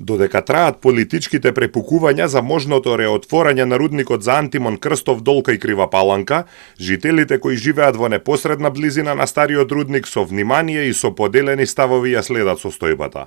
Додека траат политичките препукувања за можното реотворање на рудникот за антимон Крстов дол кај Крива Паланка, жителите кои живеат во непосредна близина на стариот рудник со внимание и со поделени ставови ја следат состојбата.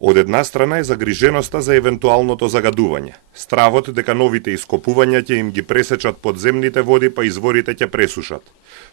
Од една страна е загриженоста за евентуалното загадување, стравот дека новите ископувања ќе им ги пресечат подземните води па изворите ќе пресушат,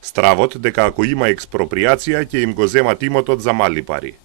стравот дека ако има експроприација ќе им го земат имотот за мали пари.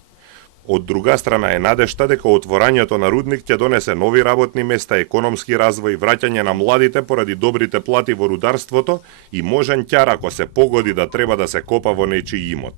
Од друга страна е надежта дека отворањето на рудник ќе донесе нови работни места, економски развој, враќање на младите поради добрите плати во рударството и можен ќар ако се погоди да треба да се копа во нечiji имот.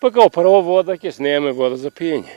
Па као прво вода ќе снеме вода за пиење.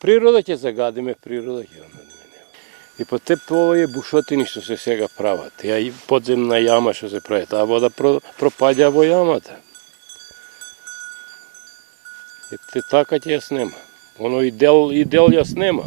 Природа ќе загадиме, природа ќе. И по те овие бушотини што се сега прават, ја и подземна јама што се прави, таа вода пропаѓа во јамата. И така ќе ја снема. Оно и дел ја снема.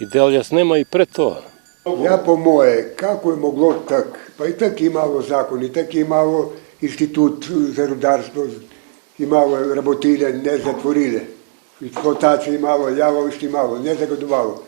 И дел ја снема и пред тоа. Ја по мое, како е могло так? Па и так имало закон, и так имало институт за рударство, имало работиле, не затвориле. Експлоатација имало, јавовиште имало, не загадувало.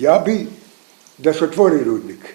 Ја би да се отвори рудник.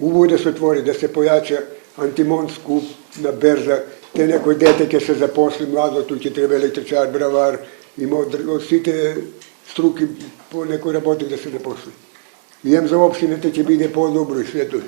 Убаво да се отвори, да се појача антимон скуп на берза, те некој дете ќе се запосли младото, ќе треба електричар, бравар, има од сите струки по некој работник да се запосли. Ием за општината ќе биде по-добро и свето.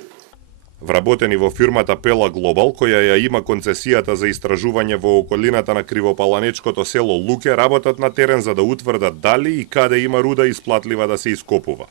Вработени во фирмата Пела Глобал, која ја има концесијата за истражување во околината на кривопаланечкото село Луке, работат на терен за да утврдат дали и каде има руда исплатлива да се ископува.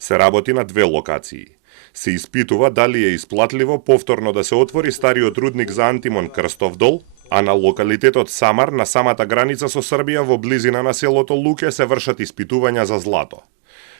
Се работи на две локации. Се испитува дали е исплатливо повторно да се отвори стариот рудник за антимон Крстов дол, а на локалитетот Самар, на самата граница со Србија во близина на селото Луке, се вршат испитувања за злато.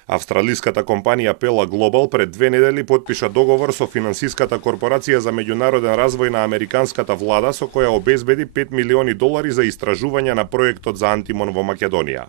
Австралиската компанија Пела Глобал пред 2 недели потпиша договор со финансиската корпорација за меѓународен развој на американската влада со која обезбеди $5 милиони за истражување на проектот за антимон во Македонија.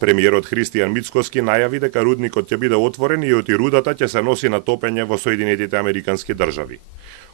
Премиерот Христијан Мицкоски најави дека рудникот ќе биде отворен и оти рудата ќе се носи на топење во Соединетите Американски држави.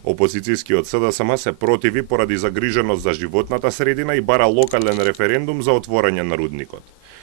Опозицијскиот СДСМ се противи поради загриженост за животната средина и бара локален референдум за отворање на рудникот.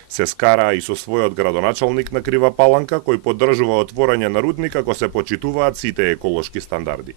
Се скараа и со својот градоначалник на Крива Паланка, кој поддржува отворање на рудник ако се почитуваат сите еколошки стандарди.